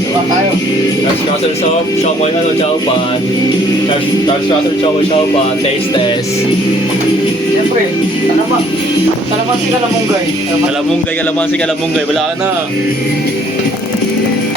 Diba tayo? Charles Russell Chow ano, Chowpan. Charles Russell Chowpan. Taste test. Siyempre, kalamansi kalamunggay. Kalamunggay. Wala ka na.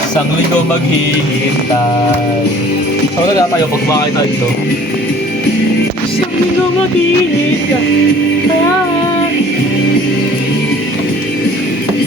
Isang linggo maghihintay. Saan na tayo pag makakita ito? Isang linggo maghihintay.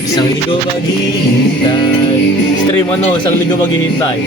Isang linggo maghihintay. Stream ano, isang linggo maghihintay.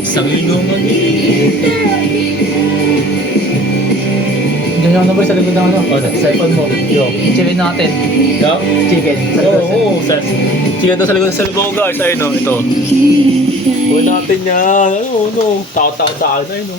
Isang linggo maghihintay. Diyan yung number sa likod ng ano? O, sa cellphone mo. Yo. Chicken natin. Yo? Chicken. Sa likod. Oo, sige to sa likod ng cellphone ko guys. Ayun o, ito. Huwag natin yan. Ano, takot sa akin. Ayun o.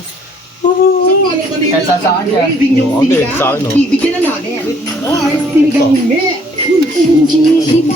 Kahit saan yan. Oo, okay, sa akin o. Bibigyan na namin. Mars, sinigang me.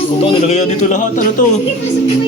Ito, nilagay yan dito lahat. Ano to?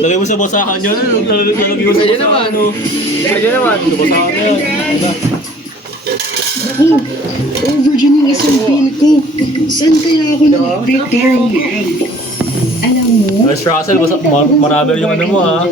Lagay mo sa basahan yan. Lalagay mo sa Pwede basahan. naman. Ano? Pwede naman. Sa basahan yan. Ano? Oh, virgin yung isang pin ko. Saan kaya ako nag-prepare yan? Alam mo, Charles Russell, marami rin yung ano mo ha.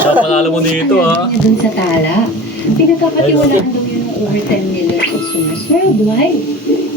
Siya panalo mo dito ha. Doon sa tala. Pinagkakatiwalaan daw yun ng over 10 million consumers worldwide.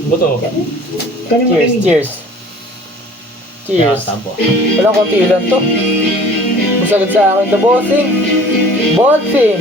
Ano to? Cheers, cheers. Cheers. Tampo. Walang konti lang to. Masagad sa akin to, bossing. Bossing!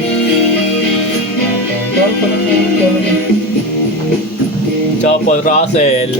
Ciao, Paul Russell.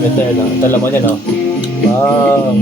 Ito yun, no? Ito laman yan, no? Wow.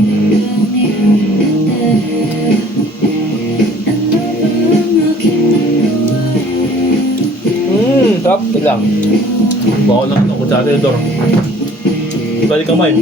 Sarap. Ito lang. Bako lang ako sa atin, Dor. Balik kamay.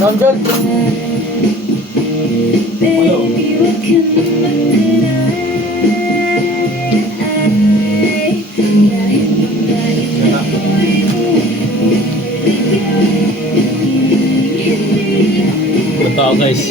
Nandyan. Ano? Ang tao guys.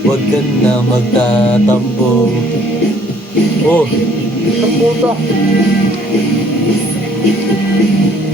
Huwag ka na magtatampo. Oh, Ang puto.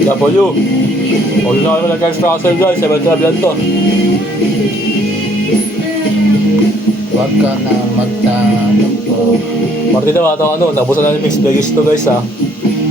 W. Huwag na kami nag-Charles Russell guys. 7-12 lang to. Huwag ka na magtatampo. Martin daw ata ano, nabusan na yung mixed veggies to guys ha.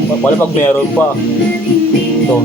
Wala pag meron pa. Ito.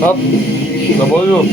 Up. W.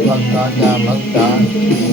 Huwag ka na magtatampo.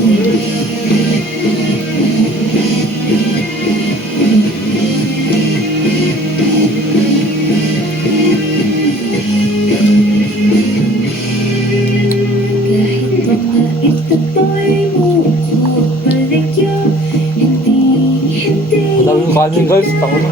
Dami yung kanin guys. Tako na.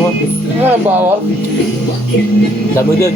Oh, ano ang bawal? Dami din.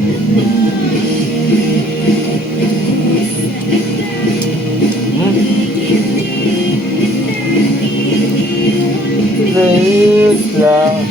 Please lang.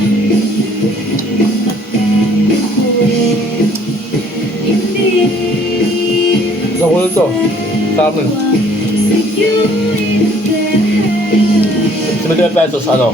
Ako ito. Sa amin. Si million pesos, ano?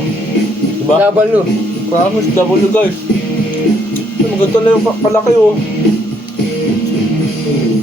Diba? W. Promise, W guys. Maganda na yung palaki oh.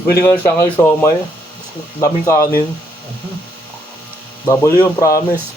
Pwede ka na siya ngayon, siomay. Daming kanin. W yung promise.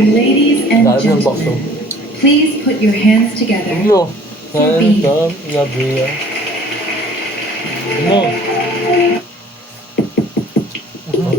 Ladies and Dami yung box gentlemen, oh. please put your hands together. Ano? Sabi. Sabi. Ano? Ano?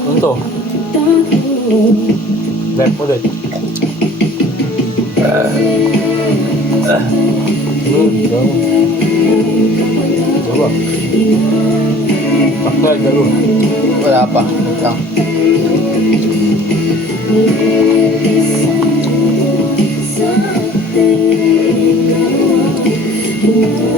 Ano to? Left ulit. Diba? Takla, galo. Wala pa. Wait lang.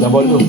W.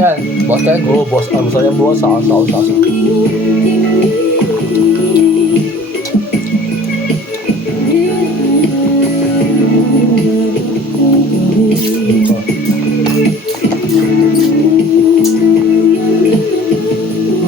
Yan. Boss ka. Oh, boss. Ano sa'yo, boss? Saka.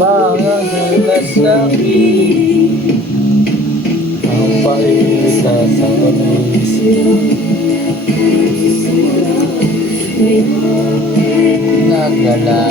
Mga lasaki. Ang pait na sa kamis. Nagala.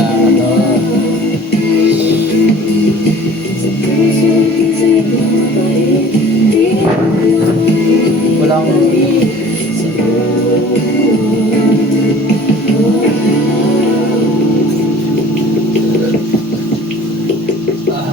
Walang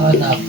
hanap.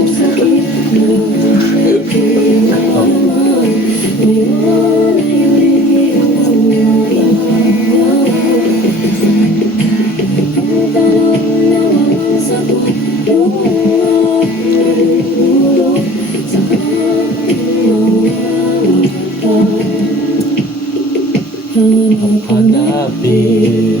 Hanapin.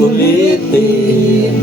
Ulit-ulitin.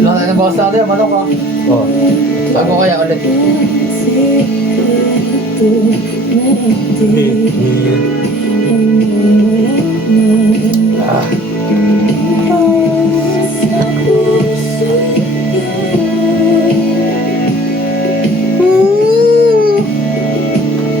Lang na ng boss natin. Manok ka. Oh. Saan ko kaya ulit? Ah.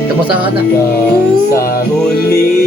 Tapos ka na. Hanggang sa huli.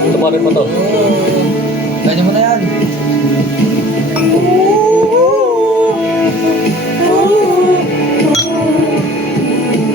Ito pa rin pa to. Ganyan mo na yan.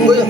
Uy.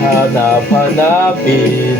Hanap-hanapin.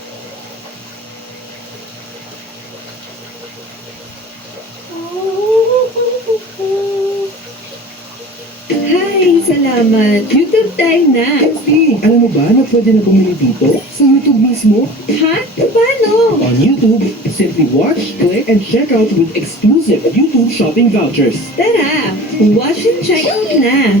Salamat. YouTube tayo na. Hey, alam mo ba na pwede na bumili dito? Sa YouTube mismo? Ha? Paano? On YouTube, simply watch, click, and check out with exclusive YouTube shopping vouchers. Tara, watch and check out na.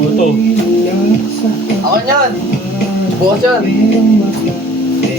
Ano to? Ako yan! Bukas yan!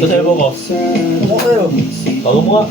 Sa cellphone ko. Ako kayo! Tago mo nga.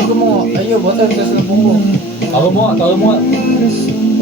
Ako mo! Ayun, bukas yan! Kasi na bungo! Tago mo nga. Tago mo nga.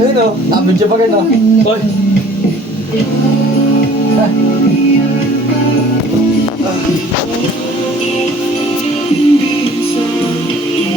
Ayun o! Abidya pa rin o! Hoy!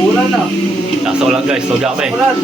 Ulan na! Nasa ulan guys. Huwag kami. Ulan!